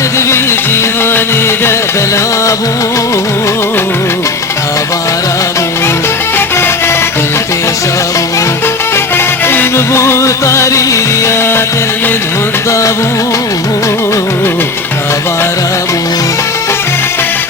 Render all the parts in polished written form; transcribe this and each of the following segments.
تدبي جيهاني ده بلابو أبارابو بالفيشابو المبو طريريات المدهن ضابو أبارابو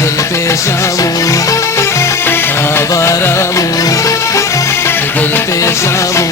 بالفيشابو أبارابو بالفيشابو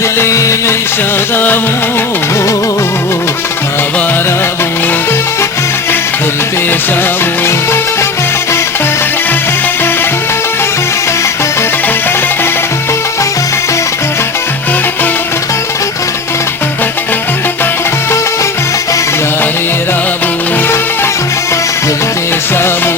دلي من شغابو أبارابو بالفيشابو ياري رابو بالفيشابو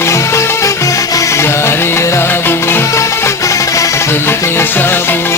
ياري رابو بالفيشابو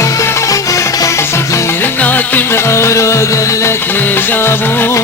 كم أورو قلت هجابو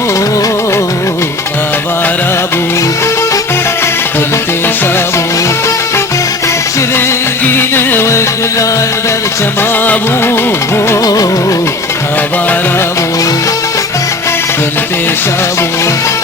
أبارابو قلت شابو شلنقينة وقلال برشمابو أبارابو قلت شابو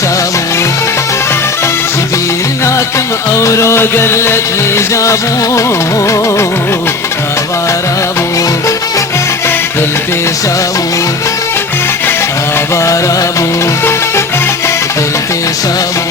شابو جبيرنا كم أورو قلت هجابو أبارابو بالفيشابو أبارابو بالفيشابو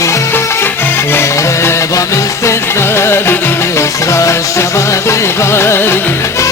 وربا من فتنة بني إسراء الشباب باري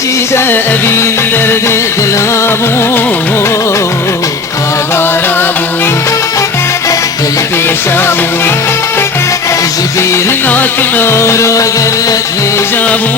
شيدا أبي الدرد دلابو أبارابو بالفيشابو جبيرنا كنور وقلت هجابو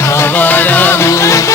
أبارابو